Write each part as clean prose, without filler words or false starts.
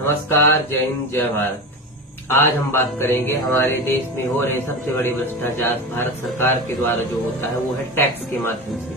नमस्कार, जय हिंद, जय भारत। आज हम बात करेंगे हमारे देश में हो रहे सबसे बड़े भ्रष्टाचार भारत सरकार के द्वारा जो होता है वो है टैक्स के माध्यम से।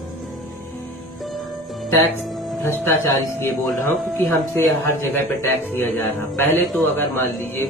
टैक्स भ्रष्टाचार इसलिए बोल रहा हूँ क्योंकि हमसे हर जगह पे टैक्स लिया जा रहा। पहले तो अगर मान लीजिए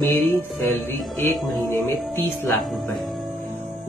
मेरी सैलरी एक महीने में 30 लाख रुपए,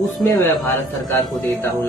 उसमें मैं भारत सरकार को देता हूँ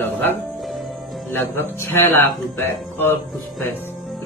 लगभग 6 लाख रुपए और कुछ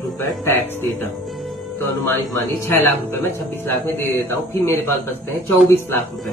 रुपए टैक्स देता हूँ। तो अनुमानित मानिए 6 लाख रुपए में 26 लाख में दे देता हूँ, फिर मेरे पास बचते हैं 24 लाख रुपए।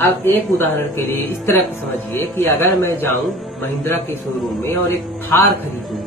अब एक उदाहरण के लिए इस तरह की समझिए कि अगर मैं जाऊं महिंद्रा के शोरूम में और एक थार खरीदूं,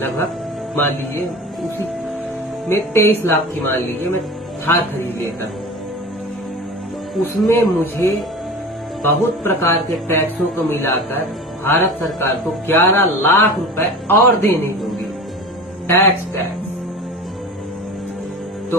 लगभग मान लीजिए उसी में 23 लाख की मान लीजिए मैं थार खरीद लेता हूँ, उसमें मुझे बहुत प्रकार के टैक्सों को मिलाकर भारत सरकार को 11 लाख रुपए और देने होंगे। टैक्स तो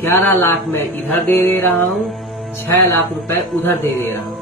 11 लाख मैं इधर दे रहा हूँ, 6 लाख रुपए उधर दे रहा हूँ,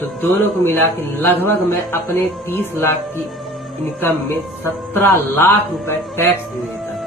तो दोनों को मिला के लगभग मैं अपने 30 लाख की इनकम में 17 लाख रुपए टैक्स दे देता हूँ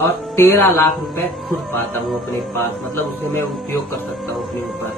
और 13 लाख रुपए खुद पाता हूँ अपने पास, मतलब उसे मैं उपयोग कर सकता हूँ अपने ऊपर।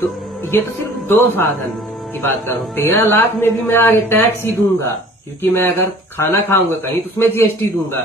तो ये तो सिर्फ 2 साधन की बात कर रहा हूँ। 13 लाख में भी मैं आगे टैक्स ही दूंगा, क्योंकि मैं अगर खाना खाऊंगा कहीं तो उसमें जीएसटी दूंगा।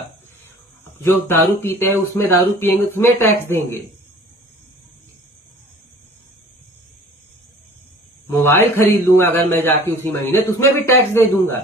जो दारू पीते हैं उसमें दारू पिएंगे उसमें टैक्स देंगे। मोबाइल खरीद लूंगा अगर मैं जाके उसी महीने तो उसमें भी टैक्स दे दूंगा।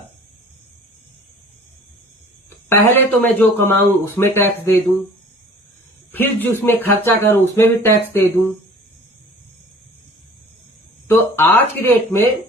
पहले तो मैं जो कमाऊं उसमें टैक्स दे दूं, फिर जो उसमें खर्चा करूं उसमें भी टैक्स दे दूं। तो आज की डेट में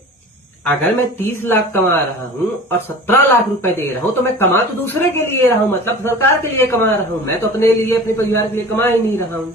अगर मैं 30 लाख कमा रहा हूं और 17 लाख रुपए दे रहा हूं तो मैं कमा तो दूसरे के लिए रहा हूं, मतलब सरकार के लिए कमा रहा हूं। मैं तो अपने लिए अपने परिवार के लिए कमा ही नहीं रहा हूं।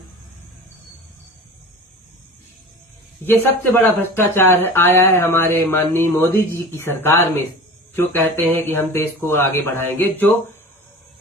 ये सबसे बड़ा भ्रष्टाचार आया है हमारे माननीय मोदी जी की सरकार में, जो कहते हैं कि हम देश को आगे बढ़ाएंगे, जो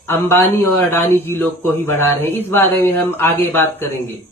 अंबानी और अडानी जी लोग को ही बढ़ा रहे हैं। इस बारे में हम आगे बात करेंगे।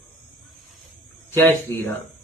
जय श्री राम।